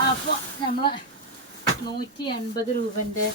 അപ്പോൾ നമ്മൾ 180 രൂപൻ്റെ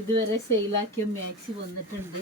ഇതുവരെ സെയിലാക്കിയ മാക്സി വന്നിട്ടുണ്ട്.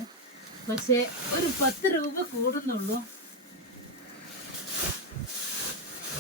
പക്ഷേ ഒരു 10 രൂപ കൂടുന്നുള്ളൂ.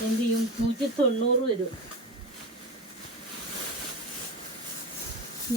എന്ത് ചെയ്യും? 190 വരും.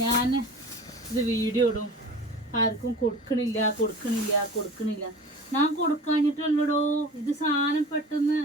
ഞാൻ ഇത് വീഡിയോ ഇടും, ആർക്കും കൊടുക്കണില്ല. ഞാൻ കൊടുക്കാഞ്ഞിട്ടല്ലടോ, ഇത് സാധനം പെട്ടെന്ന്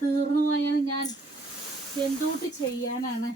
തീർന്നു പോയാൽ ഞാൻ എന്തുകൊണ്ട് ചെയ്യാനാണ്.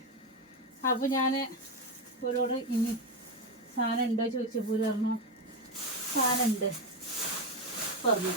അപ്പോൾ ഞാൻ ഇവരോട് ഇനി സാധനം ഉണ്ടോ ചോദിച്ചപ്പോൾ പറഞ്ഞു സാധനം ഉണ്ട് പറഞ്ഞു.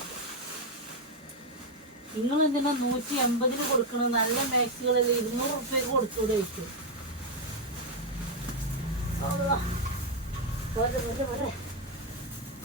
നിങ്ങളെന്തിനാ 180 കൊടുക്കണത്? നല്ല മാക്സികളിൽ 200 റുപ്യക്ക് കൊടുത്തൂടെ വെച്ചു.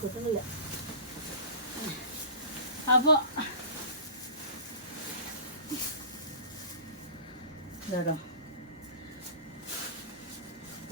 കിട്ടുന്നില്ല. അപ്പോൾ കേട്ടോ,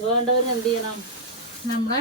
വേണ്ടവരെന്ത് ചെയ്യണം? നമ്മളെ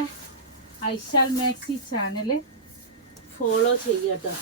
ഐശാൽ മാക്സി ചാനൽ ഫോളോ ചെയ്യട്ടോ.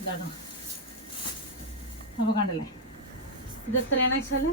ഇതാണോ? അപ്പോൾ കണ്ടല്ലേ, ഇതെത്രയാണെന്ന് വെച്ചാൽ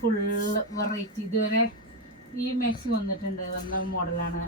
ഫുള്ള് വെറൈറ്റി. ഇതുവരെ ഈ മാക്സി വന്ന മോഡലാണ്.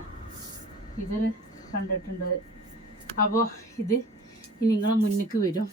ഇതൊരു കണ്ടിട്ടുണ്ട്. അപ്പോൾ ഇത് നിങ്ങളെ മുന്നിലേക്ക് വരും.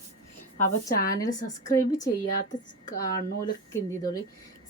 അപ്പോൾ ചാനൽ സബ്സ്ക്രൈബ് ചെയ്യാത്ത കാണുന്നവരൊക്കെ എന്ത് ചെയ്തോളി,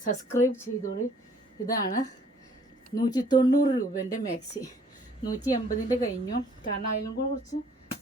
സബ്സ്ക്രൈബ് ചെയ്തോളി. ഇതാണ് 190 രൂപേൻ്റെ മാക്സി. 180ൻ്റെ കഴിഞ്ഞു. കാരണം അതിനും കൂടെ കുറച്ച്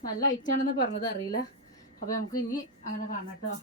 നല്ല ഐറ്റാണെന്ന് പറഞ്ഞത് അറിയില്ല. അപ്പോൾ നമുക്ക് ഇനി അങ്ങനെ കാണാം കേട്ടോ.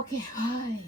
Okay, by.